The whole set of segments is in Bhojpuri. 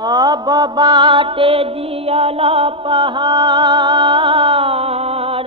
अब बाटे जियल पहाड़,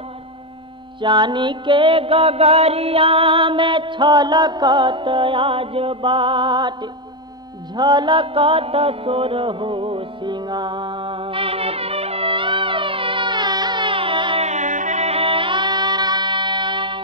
चानी के गगरिया में छलकत आज बाट, झलकत सोर हो सिंगार।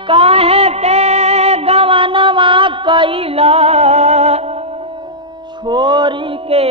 काहे के गवनवा कइला, छोरी के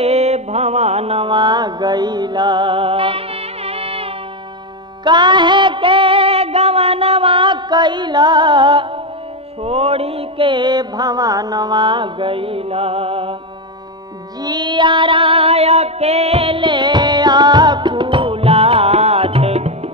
भवनवा गइला। काहे के गवनवा कइला, छोड़ी के भवनवा गइला। जियाराय अकेले आकुलात,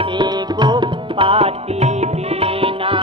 एगो पाटी बिना।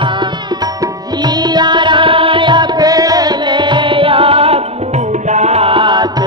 जियाराय अकेले आकुलात,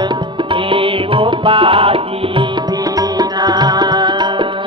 एगो पाटी बिना।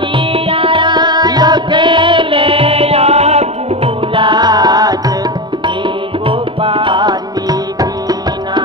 जियाराय अकेले आकुलात, एगो पाटी बिना।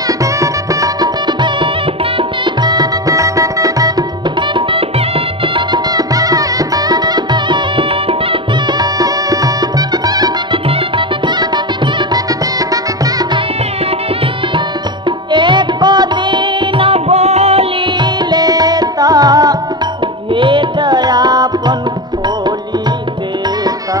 अपन खोली देता,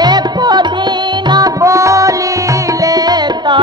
एको दिन बोली लेता,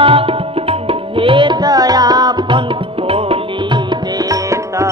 भेद अपन खोली देता।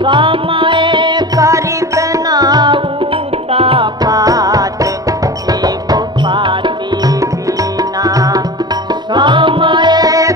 समय करीब ना उता पात, एगो पाटी बिना। समय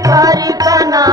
करीब ना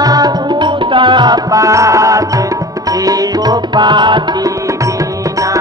उता पात, एगो पाटी बिना।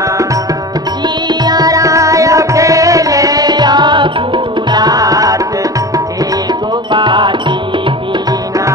जियाराय अकेले आकुलात, एगो पाटी बिना।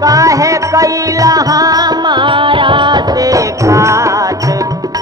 काहे कैला हमारा से घाट,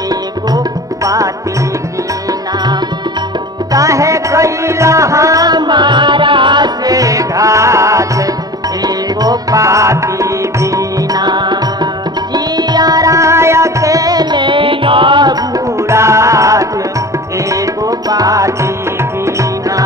एगो पाटी बिना। काहे कैला हमारा से घाट, एगो पाटी बिना। जियाराय अकेले आकुलात, एगो पाटी बिना।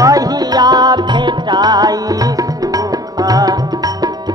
कहिया भेटाई सुख,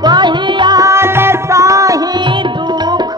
कहियाल साही दुख,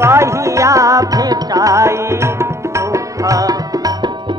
कहिया भेटाई सुख।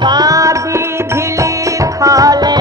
का विधि लिखले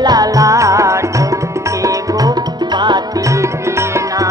ललाट, एगो पाटी बिना।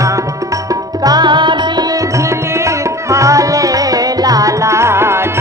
का विधि लिखले ललाट,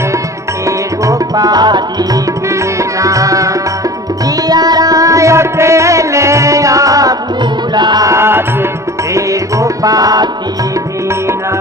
एगो पाटी बिना। जियाराय अकेले आकुलात, एगो पाटी बिना।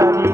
गोपाती